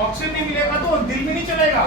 Oxygen नहीं मिलेगा तो दिल में नहीं चलेगा,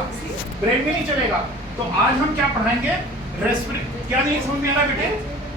ब्रेन में नहीं चलेगा। तो आज हम क्या पढ़ाएंगे, रेस्पिरेटरी। क्या नहीं समझ में आ रहा बेटे,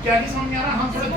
क्या नहीं समझ में आ रहा? हम थोड़े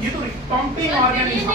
ये तो pumping organism,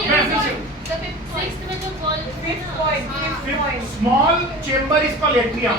small chamber is called atrium.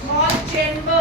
Small chamber,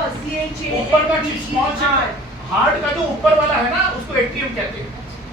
ऊपर का स्मॉल चेंबर, हार्ट का जो ऊपर वाला है ना उसको एट्रियम कहते हैं,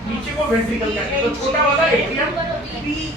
नीचे को वेंट्रिकल कहते हैं। तो छोटा वाला एट्रियम,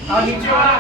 हाँ नीचे वाला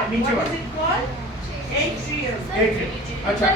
एट्रियम। अच्छा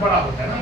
बड़ा होता है ना,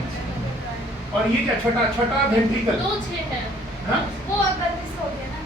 और ये क्या छोटा छोटा वेंट्रिकल, दो छह है हाँ वो 32 हो गया ना,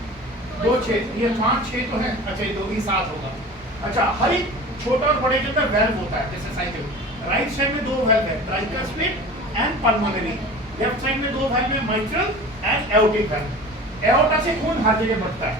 दो छह, ये 5 6 तो है। अच्छा ये 2 ही 7 होगा। अच्छा हर एक छोटा और बड़े के अंदर वेल्व होता है, जैसे साइकिल। राइट साइड में 2 वेल्व है, tricuspid and pulmonary. Left side में 2 वेल्व है, mitral and aortic valve. Aorta से खून हर जगह बढ़ता है,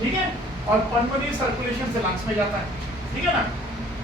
ठीक है, और पल्मोनरी सर्कुलेशन से लंग्स में जाता है, ठीक है ना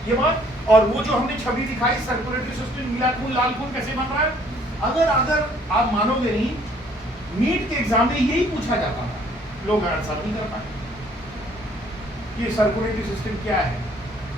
ये बात। और वो जो हमने छवि दिखाई सर्कुलेटरी सिस्टम, नीला खून लाल खून कैसे बन रहा है, अगर आप मानोगे नहीं, नीट के एग्जाम में यही पूछा जाता था, लोग आंसर नहीं कर पाए। ये सर्कुलेटरी सिस्टम क्या है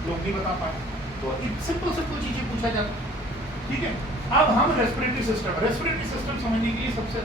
लोग नहीं बता पाए, तो सिंपल चीजें पूछा जाता, ठीक है। अब हम रेस्पिरेटरी सिस्टम समझने के लिए सबसे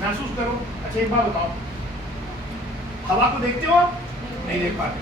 महसूस करो। अच्छा एक बात बताओ, हवा को देखते हो नहीं देख पाते।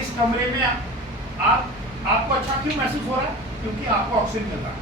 इस कमरे में आपको अच्छा क्यों महसूस हो रहा है, क्योंकि आपको ऑक्सीजन मिल रहा है,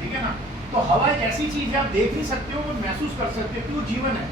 ठीक है ना। तो हवा एक ऐसी चीज है, आप देख नहीं सकते हो, वो महसूस कर सकते हो कि वो जीवन है।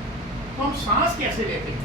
तो हम सांस कैसे लेते हैं,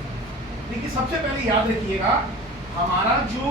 देखिए सबसे पहले याद रखिएगा, हमारा जो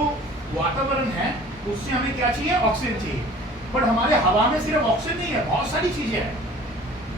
वातावरण है उससे हमें क्या चाहिए, ऑक्सीजन चाहिए। बट हमारे हवा में सिर्फ ऑक्सीजन नहीं है, बहुत सारी चीजें हैं,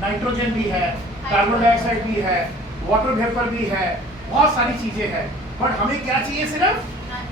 नाइट्रोजन भी है, कार्बन डाइऑक्साइड भी है, वाटर वेपर भी है, बहुत सारी चीजें हैं। बट हमें क्या चाहिए, सिर्फ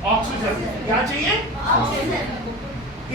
ऑक्सीजन। क्या चाहिए, ऑक्सीजन।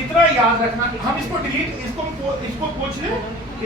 इतना याद रखना। हम इसको डिलीट, इसको पोंछ ले,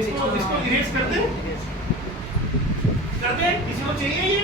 इसको इरेज कर दे, किसी को चाहिए ये।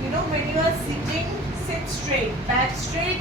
You know when you are sitting, sit straight, back straight.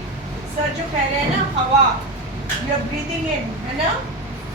Sir जो कह रहे हैं ना, हवा, you are breathing in, है ना,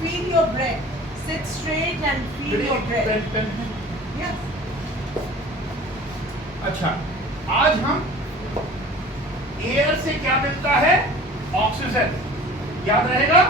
feel your breath, sit straight and feel your breath. Yes. अच्छा आज हम एयर से क्या मिलता है, ऑक्सीजन, याद रहेगा।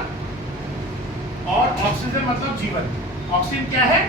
और ऑक्सीजन मतलब जीवन। ऑक्सीजन क्या है,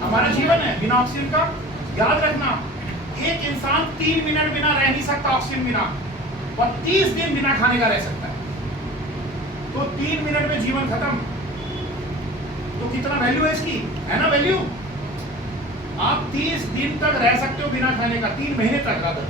हमारा जीवन है, बिना ऑक्सीजन का याद रखना, एक इंसान 3 मिनट बिना रह नहीं सकता ऑक्सीजन बिना, और 30 दिन बिना खाने का रह सकता है। तो 3 मिनट में जीवन खत्म। तो कितना वैल्यू है इसकी, है ना वैल्यू। आप 30 दिन तक रह सकते हो बिना खाने का, 3 महीने तक रादर,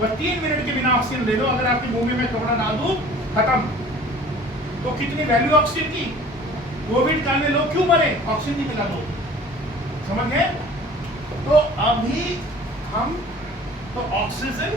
पर 3 मिनट के बिना ऑक्सीजन ले लो, अगर आपके मुंह में मैं कपड़ा डाल दूं खत्म। तो कितनी वैल्यू ऑक्सीजन की। कोविड काल में लोग क्यों मरे, ऑक्सीजन नहीं मिला तो, समझ गए। तो अभी हम, तो ऑक्सीजन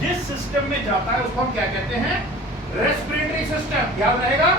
जिस सिस्टम में जाता है उसको हम क्या कहते हैं, रेस्पिरेटरी सिस्टम, याद रहेगा।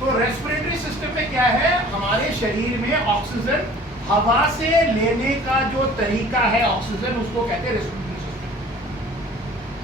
तो रेस्पिरेटरी सिस्टम में क्या है, हमारे शरीर में ऑक्सीजन हवा से लेने का जो तरीका है ऑक्सीजन, उसको कहते हैं रेस्पिरेटरी सिस्टम,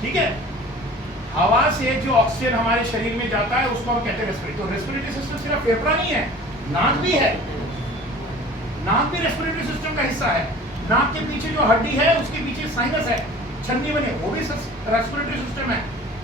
ठीक है। हवा से जो ऑक्सीजन हमारे शरीर में जाता है उसको हम कहते हैं रेस्पिरेटरी। तो रेस्पिरेटरी सिस्टम सिर्फ फेफड़ा नहीं है, नाक भी है, नाक भी रेस्पिरेटरी सिस्टम का हिस्सा है। नाक के पीछे जो हड्डी है उसके पीछे साइनस है, छन्नी बने, वो भी रेस्पिरेटरी सिस्टम है।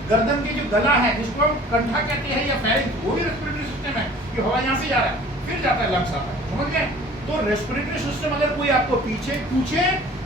गर्दन के जो गला है जिसको हम कंठा कहते हैं या फेरिंक्स, वो भी रेस्पिरेटरी सिस्टम है, कि हवा यहाँ से जा रहा है फिर जाता है लंग्स आता है, समझ गए। तो रेस्पिरेटरी सिस्टम अगर कोई आपको पीछे पूछे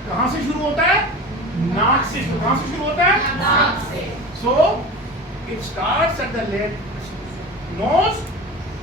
कहां से शुरू होता है, नाक से। कहां से शुरू होता है, नाक से। So it starts at the nose,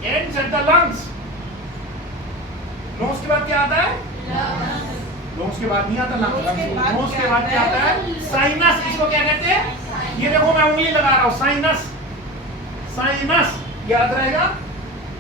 ends at the lungs. Nose के बाद क्या आता है, लंग्स के बाद नहीं आता लंग्स। नोज के बाद क्या आता है, साइनस। इसको क्या कहते हैं, ये देखो मैं उंगली लगा रहा हूं, साइनस, साइनस याद रहेगा।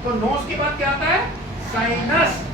तो नोज के बाद क्या आता है, साइनस।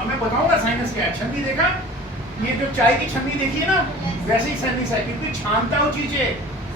अब मैं बताऊंगा साइनस क्या है। छन्नी देखा, ये जो चाय की छन्नी देखी है ना, वैसे ही साइनस है, क्योंकि छानता हो चीजें,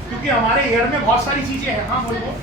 क्योंकि हमारे एयर में बहुत सारी चीजें हैं। हाँ बोलो।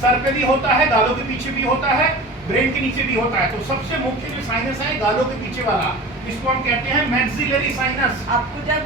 सर पे भी होता है, गालों के पीछे भी होता है, ब्रेन के नीचे भी होता है। तो सबसे मुख्य जो साइनस है गालों के पीछे वाला, इसको हम कहते हैं मैक्सिलरी साइनस। आपको जब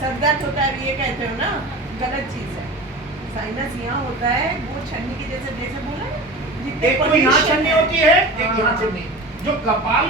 सर दर्द होता है ये कहते हो ना, गलत चीज है। साइनस यहाँ होता है, वो छन्नी के जैसे बोला है, एक तो यहाँ छन्नी होती है, एक यहाँ छन्नी। जो कपाल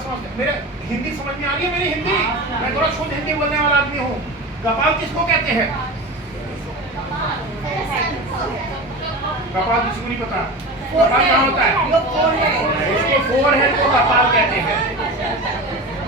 समझते, मेरे हिंदी समझ में आ रही है मेरी हिंदी? मैं थोड़ा शुद्ध हिंदी बोलने वाला आदमी हूँ। कपाल किसको कहते हैं? कपाल किसी को नहीं पता? कपाल कहाँ होता है? Your forehead. इसको फोरहेड को कपाल कहते हैं।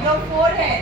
Your forehead.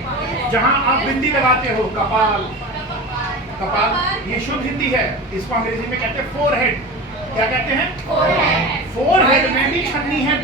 जहाँ आप बिंदी लगाते हो, कपाल। कपाल ये शुद्ध हिंदी है, इसको अंग्रेजी में कहते हैं फोरहेड। क्या कहते हैं? फोरहेड में भी छन्नी है,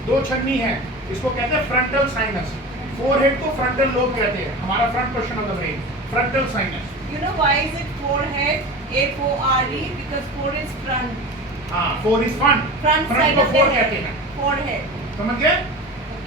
दो छन्नी है, इसको कहते हैं फ्रंटल साइनस। फोरहेड को फ्रंटल लोब कहते हैं, हमारा front portion of the brain, frontal sinus. You know why is it forehead? F-O-R-E because four is front. हाँ, four is front, Front front side को of the फोर कहते head. हैं, Forehead. समझ गए?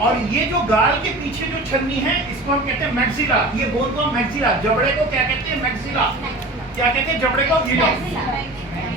और ये जो गाल के पीछे जो छन्नी है, इसको हम कहते हैं मैक्सिला। ये बोन को हम मैक्सिला, जबड़े को क्या कहते हैं? मैक्सिला। क्या कहते हैं जबड़े को?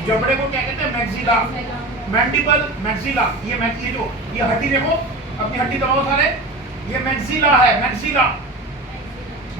जबड़े को क्या कहते हैं? मैक्सिला। Mandible, maxilla. ये हड्डी देखो, अपनी हड्डी दबाओ सारे, ये मैक्सिला है,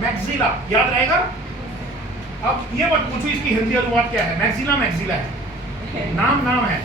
मैक्सिला याद रहेगा। अब ये मत पूछो इसकी हिंदी अनुवाद क्या है, मैक्सिला है, नाम है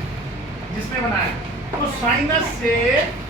जिसने बनाया। तो साइनस से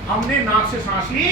हमने नाक से सांस ली,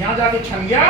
यहां जाके छन गया,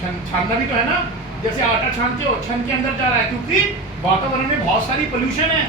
छानना भी तो है ना, जैसे आटा छानते हो, छन के अंदर जा रहा है, क्योंकि वातावरण में बहुत सारी पोल्यूशन है।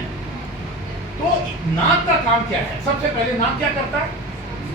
तो नाक का काम क्या है? सबसे पहले नाक क्या करता है?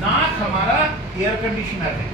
नाक हमारा एयर कंडीशनर है,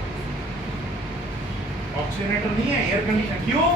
ऑक्सीजनेटर नहीं है, एयर कंडीशनर। क्यों?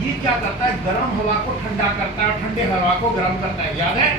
ये क्या करता है? गर्म हवा को ठंडा करता है, ठंडे हवा को गर्म करता है, याद है?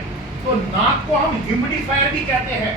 तो नाक को हम ह्यूमिडिफायर भी कहते हैं,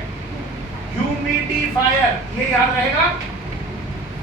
ह्यूमिडिफायर, ये याद रहेगा।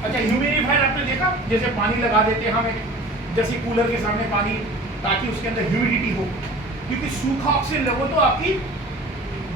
अच्छा, ह्यूमिडिफायर आपने देखा, जैसे पानी लगा देते हैं हम एक, जैसे कूलर के सामने पानी, ताकि उसके अंदर ह्यूमिडिटी हो, क्योंकि सूखा ऑक्सीजन लगो तो आपकी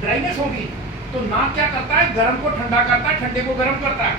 ड्राइनेस होगी। तो नाक क्या करता है? गर्म को ठंडा करता है, ठंडे को गर्म करता है,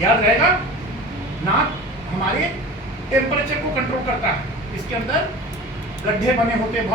याद रहेगा। नाक हमारे टेम्परेचर को कंट्रोल करता है, इसके अंदर गड्ढे बने होते हैं,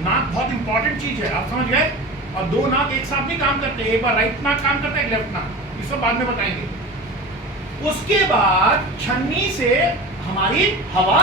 नाक बहुत इंपॉर्टेंट चीज है, आप समझ गए। और दो नाक एक साथ नहीं काम करते, एक बार राइट नाक काम करता है, एक लेफ्ट नाक, इसको बाद में बताएंगे। उसके बाद छन्नी से हमारी हवा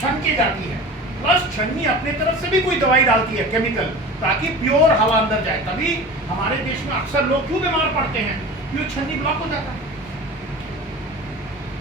छन के जाती है, प्लस छन्नी अपने तरफ से भी कोई दवाई डालती है, केमिकल, ताकि प्योर हवा अंदर जाए। तभी हमारे देश में अक्सर लोग क्यों बीमार पड़ते हैं? क्यों? छन्नी ब्लॉक हो जाता है।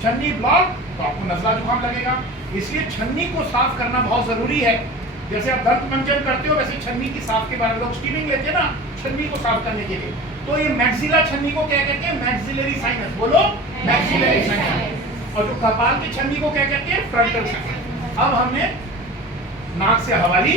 छन्नी ब्लॉक तो आपको नजला जुकाम लगेगा, इसलिए छन्नी को साफ करना बहुत जरूरी है। जैसे आप दंत मंजन करते हो, वैसे छन्नी की साफ के बारे में लोग स्टीमिंग लेते हैं ना, छन्नी को साफ करने के लिए। तो ये मैक्सिला छन्नी को क्या कहते हैं? Maxillary sinus. बोलो, मैक्सिलरी साइनस। और जो कपाल की छन्नी को क्या कहते हैं? Frontal sinus. अब हमने नाक से हवा ली,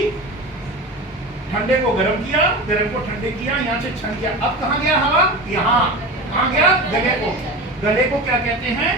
ठंडे को गर्म किया, गर्म को ठंडे किया, यहाँ से छन किया। अब कहाँ गया हवा? यहाँ। कहाँ गया? गले को। गले को क्या कहते हैं?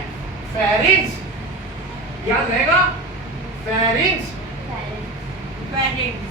फेरिंग्स। याद रहेगा, फेरिंग्स।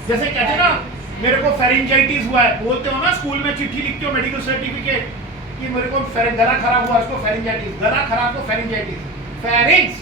जैसे कहते हैं ना, मेरे को फेरिंजाइटिस हुआ है, बोलते हो ना स्कूल में, चिट्ठी लिखते हो मेडिकल सर्टिफिकेट कि मेरे को गला खराब हुआ, इसको फेरिंजाइटिस, गला खराब को फेरिंजाइटिस, फेरिंग्स।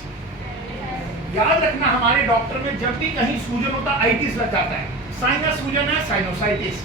याद रखना, हमारे डॉक्टर में जब भी कहीं सूजन होता है, आइटिस लग जाता है। साइनस सूजन है साइनोसाइटिस,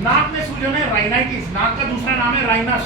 नाक में सूजन है राइनाइटिस, नाक का दूसरा नाम है राइनस।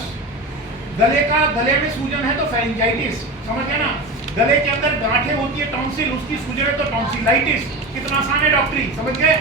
गले में सूजन है तो फेरिंजाइटिस, समझ गए ना। गले के अंदर गांठें होती है, टॉन्सिल, उसकी सूजन है तो टॉन्सिलाइटिस। कितना आसान है डॉक्टरी, समझ गए।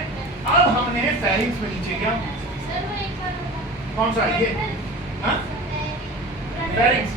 अब हमने फेरिंग्स में नीचे गया, कौन सा ये? Pharynx,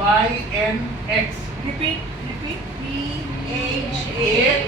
PHARYNX। Repeat.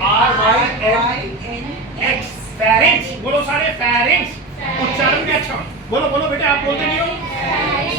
PHARYNX. Pharynx. बोलो सारे, फेरिंग्स। उच्चारण भी अच्छा, बोलो बेटे, आप बोलते नहीं हो,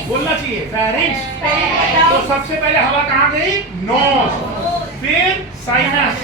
बोलना चाहिए, फेरिंग्स। तो सबसे पहले हवा कहाँ गई? नोज, फिर साइनस।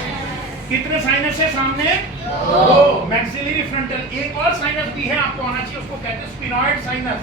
कितने साइनस है सामने? दो। मैक्सिलरी फ्रंटल, एक और साइनस भी है, आपको आना चाहिए, उसको कहते हैं स्फिनॉइड साइनस।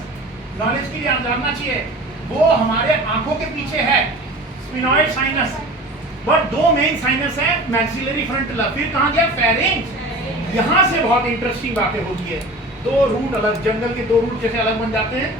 नॉलेज के लिए जानना चाहिए, वो हमारे आंखों के पीछे है, स्फिनॉइड साइनस। बट दो मेन साइनस है, मैक्सिलरी फ्रंटल। फिर कहाँ गया? फेरिंग्स। यहाँ से बहुत इंटरेस्टिंग बातें होती है। दो रूट अलग, जंगल के दो रूट जैसे अलग बन जाते हैं,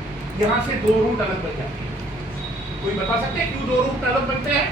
यहाँ से दो रूट अलग बन जाते हैं। कोई बता सकते हैं क्यों दो रूट अलग बनते हैं?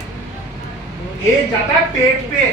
एक जाता है पेट पे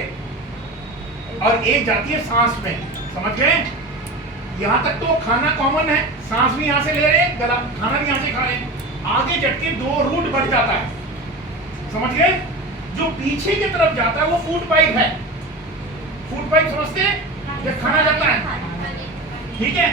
और एक जाती है सांस में, समझ गए। यहाँ तक तो खाना कॉमन है, सांस भी यहाँ से ले रहे, गला खाना भी यहाँ से खा रहे। आगे जबकि दो रूट बढ़ जाता है, समझ गए। जो पीछे की तरफ जाता है वो फूड पाइप है। फूड पाइप समझते हैं, जब खाना जाता है, ठीक है।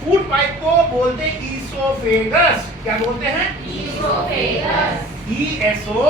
फूड पाइप को बोलते हैं ईसोफेगस। क्या बोलते हैं? Esophagus. ESO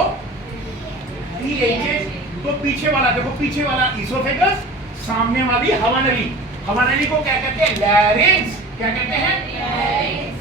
TH। तो पीछे वाला देखो, पीछे वाला ईसोफेगस, सामने वाली हवा नली। हवा नली को क्या कहते हैं? लैरिंक्स। क्या कहते हैं? Larynx.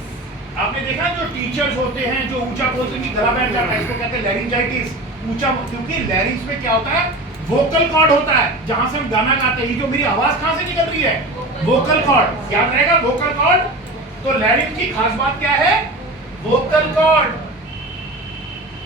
आपने देखा जो टीचर्स होते हैं जो ऊंचा बोलते हैं कि गला बैठ जाता है, इसको कहते हैं लैरिंजाइटिस। ऊंचा, क्योंकि लैरिंक्स में क्या होता है? वोकल कॉर्ड होता है, जहां से हम गाना गाते हैं। ये जो मेरी आवाज कहां से निकल रही है? Vocal cord. याद रहेगा वोकल कॉर्ड। तो लैरिंक्स की खास बात क्या है? Vocal cord.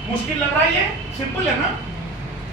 मुश्किल लग रहा है ये? सिंपल है ना?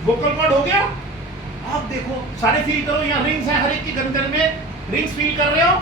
वोकल कॉर्ड हो गया। आप देखो सारे फील करो, यहाँ रिंग्स हैं हर एक की गर्दन में। रिंग्स फील कर रहे हो?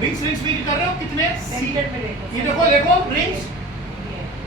रिंग्स फील कर रहे हो? कितने? सेंटर में देखो। ये देखो देखो रिंग्स।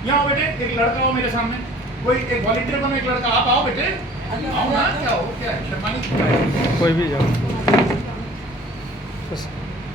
यहाँ आओ बेटे, एक लड़का हो मेरे सामने, कोई एक वॉलंटियर बनो, एक लड़का। आप आओ बेटे, आओ ना। क्या हो, क्या है? शर्मानी क्यों है? कोई भी जाओ।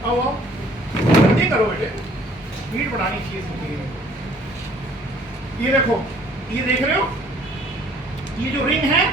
आओ आओ, जल्दी करो बेटे, स्पीड बढ़ानी चाहिए जिंदगी में। ये देखो, ये देख रहे हो? ये जो रिंग है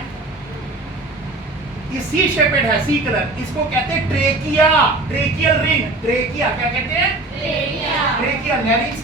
ये सी शेपेड है, सी कलर। इसको कहते हैं ट्रेकिया, ट्रेकियल रिंग। ट्रेकिया क्या कहते हैं? Trachea. ट्रेकिया। लैरिंक्स,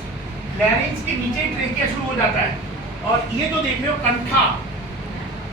लैरिंक्स के नीचे ही ट्रेकिया शुरू हो जाता है। और ये जो देख रहे हो कंठा,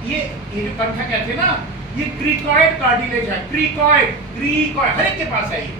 ये जो कंठा कहते हैं ना, ये क्रिकॉइड कार्टिलेज है। क्रिकॉइड, क्रिकॉइड हर एक के पास है ये।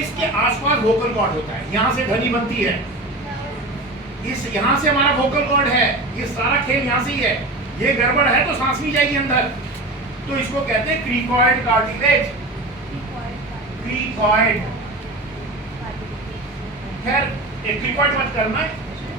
इसके आसपास वोकल कॉर्ड होता है, यहाँ से ध्वनि बनती है। इस यहाँ से हमारा वोकल कॉर्ड है। ये सारा खेल यहाँ से ही है। ये गड़बड़ है तो सांस नहीं जाएगी अंदर, तो इसको कहते हैं क्रिकॉइड कार्टिलेज। क्रिकॉइड। खैर एक क्रिकॉइड मत करना,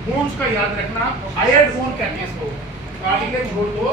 बोन्स का याद रखना। हायर्ड बोन कहते हैं इसको, कार्टिलेज छोड़ दो।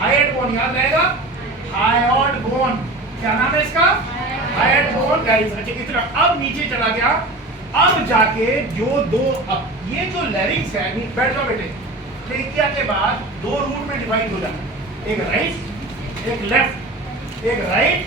हायर्ड बोन याद रहेगा, हायर्ड बोन। क्या नाम है इसका? Hired bone guys. अच्छा इतना, अब नीचे चला गया। अब जाके जो दो, अब ये जो लैरिंक्स है, बैठ जाओ बेटे। ट्रेकिया के बाद दो रूट में डिवाइड हो जाता है, एक राइट एक लेफ्ट, एक राइट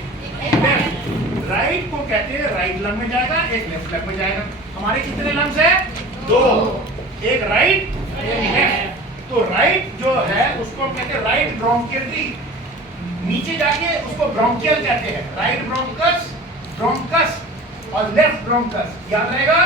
लेफ्ट। राइट को कहते हैं राइट लंग में जाएगा, एक लेफ्ट लंग में जाएगा। हमारे कितने लंग्स है? दो, एक राइट एक लेफ्ट। तो राइट जो है उसको हम कहते हैं राइट ब्रोंकियल ट्री। नीचे जाके उसको ब्रोंकियल कहते हैं। राइट ब्रोंकस, ब्रोंकस और लेफ्ट ब्रोंकस। याद रहेगा?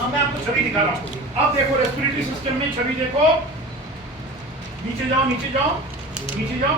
अब मैं आपको छवि दिखा रहा हूं। अब देखो रेस्पिरेटरी सिस्टम में छवि देखो। नीचे जाओ, नीचे जाओ, नीचे जाओ।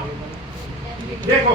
देखो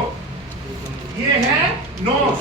ये है नोज,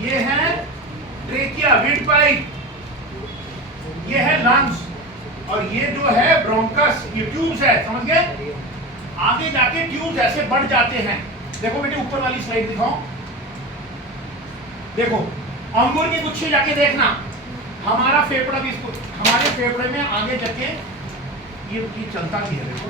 ये है ट्रेकिया विंड पाइप, ये है लंग्स, और ये जो है ब्रोंकस, ये ट्यूब्स है। समझ गए? आगे जाके ट्यूब्स ऐसे बढ़ जाते हैं। देखो बेटे ऊपर वाली स्लाइड दिखाओ। देखो अंगूर के गुच्छे जाके देखना। हमारा फेफड़ा भी इसको, हमारे फेफड़े में आगे जाके ये चलता भी है। देखो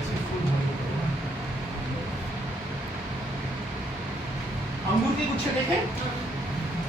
ऐसे फूल अंगूर के गुच्छे देखे?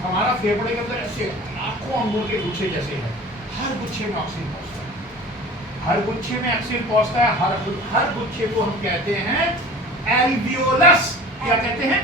हमारा फेफड़े के अंदर ऐसे लाखों अंगूर के गुच्छे जैसे है। हर गुच्छे में ऑक्सीजन पहुंचता है, हर गुच्छे में ऑक्सीजन पहुंचता है। हर गुच्छे को हम कहते हैं एल्वियोलस। क्या कहते हैं?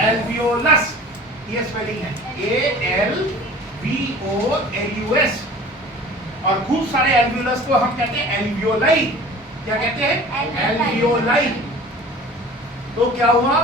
एल्वियोलस। ये स्पेलिंग है ALVOLUS। और खूब सारे एल्वियोलस को हम कहते हैं एल्वियोलाई। क्या कहते हैं? एल्वियोलाई। तो क्या हुआ?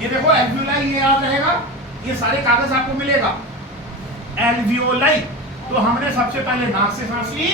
ये देखो एल्वियोलाई, ये याद रहेगा, ये सारे कागज आपको मिलेगा। एल्वियोलाई। तो हमने सबसे पहले नाक से सांस ली,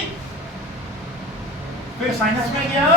फिर साइनस में गया,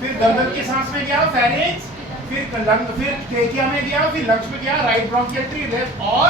फिर गर्दन की सांस में गया फेरिंक्स, फिर लंग, फिर ट्रेकिया में गया, फिर लंग्स में गया, राइट ब्रोंकियल ट्री, लेफ्ट, और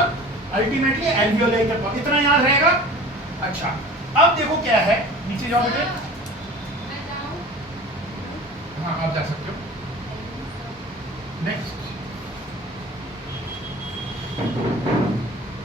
अल्टीमेटली एल्वियोलाई तक। इतना याद रहेगा? अच्छा अब देखो क्या है, नीचे जाओ बेटे। हाँ आप जा सकते हो। नेक्स्ट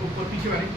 ऊपर पीछे वाली,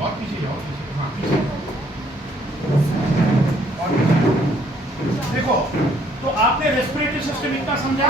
और पीछे जाओ, पीछे। हाँ पीछे और पीछे। देखो तो आपने रेस्पिरेटरी सिस्टम इतना समझा।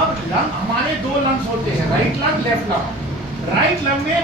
अब लंग, हमारे दो लंग्स होते हैं, right lung left lung. Right lung में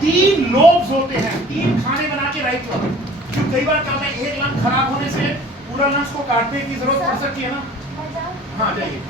3 लोब्स होते हैं, 3 खाने बना के राइट लंग। जो कई बार क्या होता है, एक लंग खराब होने से पूरा लंग्स को काटने की जरूरत पड़ सकती है ना। हाँ जाइए।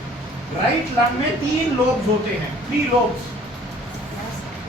राइट लंग में 3 लोब्स होते हैं, 3 लोब्स।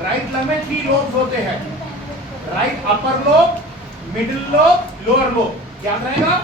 राइट लंग में 3 लोब्स होते हैं, right upper lobe, middle lobe, lower lobe. याद रहेगा?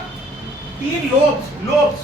3 लोब्स। लोब्स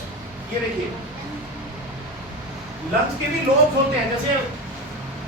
ये देखिए, लंग्स के भी लोब्स होते हैं, जैसे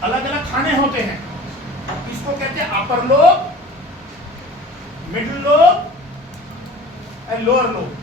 अलग अलग खाने होते हैं। इसको कहते हैं upper lobe, middle lobe and lower lobe.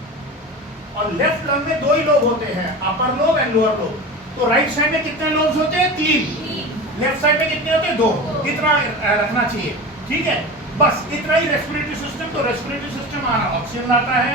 और लेफ्ट लंग में दो ही लोब होते हैं, upper lobe and lower lobe. तो राइट साइड में कितने लोब्स होते हैं? 3। लेफ्ट साइड में कितने होते हैं? 2। इतना रखना चाहिए, ठीक है। बस इतना ही रेस्पिरेटरी सिस्टम। तो रेस्पिरेटरी सिस्टम ऑक्सीजन लाता है,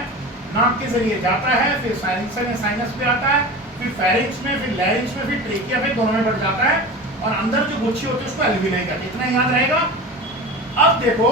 नाक के जरिए जाता है, फिर साइनस पे आता है, फिर फेरिंक्स में, फिर लैरिंक्स में, फिर ट्रेकिया में, दोनों में बढ़ जाता है। और अंदर जो गुच्छी होती है उसको एल्वियोलाई कहते हैं। इतना याद रहेगा। अब देखो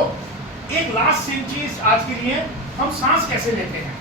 एक लास्ट चीज आज के लिए, हम सांस कैसे लेते हैं।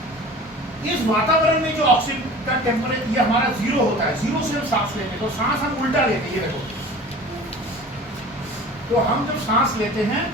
इस वातावरण में जो ऑक्सीजन का टेम्परेचर ये हमारा 0 होता है, 0 से हम सांस लेते हैं। तो सांस हम उल्टा लेते हैं, ये देखो। तो हम जब सांस लेते हैं,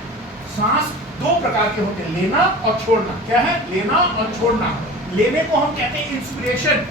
सांस 2 प्रकार के होते हैं, लेना और छोड़ना। क्या है? लेना और छोड़ना। लेने को हम कहते हैं इंस्पिरेशन।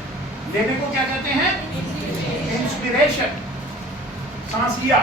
लेने को क्या कहते हैं? इंस्पिरेशन। सांस लिया,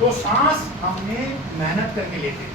तो सांस हमने मेहनत करके लेते हैं।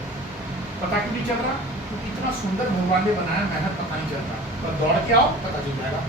पता क्यों नहीं चल रहा? तो इतना सुंदर भगवान ने बनाया, मेहनत पता नहीं चलता। पर दौड़ के आओ पता चल जाएगा।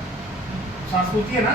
सांस फूलती है ना,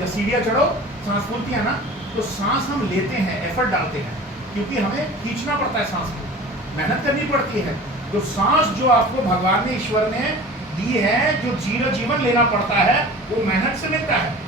या सीढ़ियाँ चढ़ो सांस फूलती है ना। तो सांस हम लेते हैं, एफर्ट डालते हैं, क्योंकि हमें खींचना पड़ता है, सांस को मेहनत करनी पड़ती है। तो सांस जो आपको भगवान ने, ईश्वर ने दी है, जो जीवन लेना पड़ता है, वो मेहनत से मिलता है।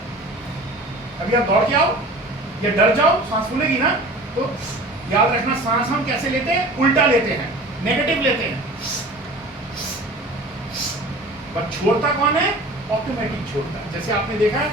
अभी आप दौड़ के आओ या डर जाओ, सांस फूलेगी ना। तो याद रखना, सांस हम कैसे लेते हैं? उल्टा लेते हैं, नेगेटिव लेते हैं। पर छोड़ता कौन है? ऑटोमेटिक छोड़ता है। जैसे आपने देखा है,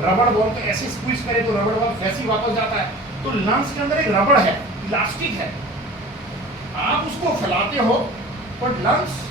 रबड़ बॉल को ऐसे स्क्वीज करे तो रबड़ बॉल वैसे ही वापस जाता है। तो लंग्स के अंदर एक रबड़ है, इलास्टिक है, आप उसको फैलाते हो, पर लंग्स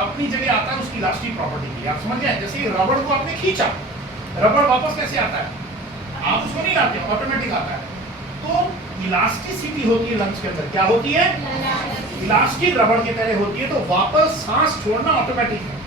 अपनी जगह आता है उसकी इलास्टिक प्रॉपर्टी के लिए। आप समझ गए? जैसे रबड़ को आपने खींचा, रबड़ वापस कैसे आता है? आप उसको नहीं लाते, ऑटोमेटिक आता है। तो इलास्टिसिटी होती है लंग्स के अंदर। क्या होती है? इलास्टिक रबड़ की तरह होती है। तो वापस सांस छोड़ना ऑटोमेटिक है।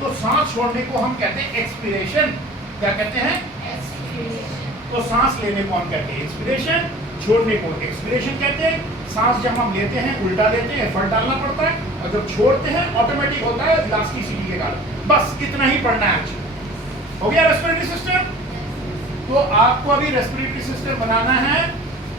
तो सांस छोड़ने को हम कहते हैं एक्सपीरेशन। क्या कहते हैं? तो सांस लेने को हम कहते हैं एक्सपीरेशन, छोड़ने को एक्सपीरेशन कहते हैं। सांस जब हम लेते हैं उल्टा लेते हैं, एफर्ट डालना पड़ता है, और जब छोड़ते हैं ऑटोमेटिक होता है इलास्टिसिटी के कारण। बस इतना ही पढ़ना है आज। हो गया रेस्पिरेटरी सिस्टम। तो आपको अभी रेस्पिरेटरी सिस्टम बनाना है।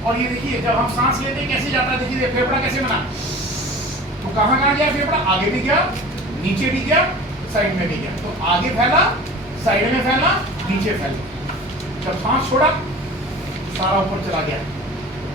और ये देखिए, जब हम सांस लेते हैं कैसे जाता है, देखिए फेफड़ा कैसे बना। तो कहाँ गया फेफड़ा? आगे भी गया, नीचे भी गया, साइड में भी गया। तो आगे फैला, साइड में फैला, नीचे फैला। जब सांस छोड़ा, सारा ऊपर चला गया,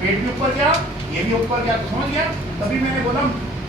पेट भी ऊपर गया, ये भी ऊपर गया। तो समझ गया? तभी मैंने बोला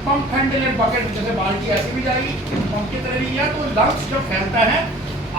पंप हैंडल एंड बकेट, जैसे बाल्टी ऐसे भी जाएगी, पंप की तरह भी गया। तो लंग्स जब फैलता है,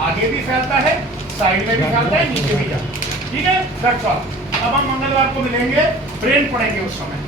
आगे भी फैलता है, साइड में भी फैलता है, नीचे भी जाता। ठीक है, दैट्स ऑल। अब हम मंगलवार को मिलेंगे, ब्रेन पढ़ेंगे उस समय।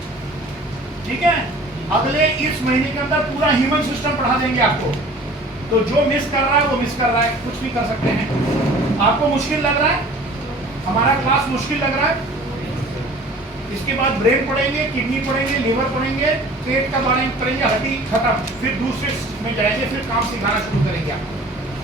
ठीक है, अगले इस महीने के अंदर पूरा ह्यूमन सिस्टम पढ़ा देंगे आपको। तो जो मिस कर रहा है वो मिस कर रहा है, कुछ भी कर सकते हैं। आपको मुश्किल लग रहा है, हमारा क्लास मुश्किल लग रहा है, इसके बाद ब्रेन पढ़ेंगे, किडनी पढ़ेंगे, लीवर पढ़ेंगे, पेट का बारे में पढ़ेंगे, हड्डी खत्म। फिर दूसरे में जाएंगे, फिर काम सिखाना शुरू करेंगे आप।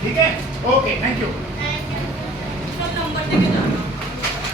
ठीक है, ओके, थैंक यू।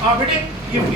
हाँ बेटे, ये वो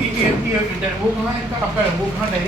कहाँ है इनका, आपका वो कहाँ है?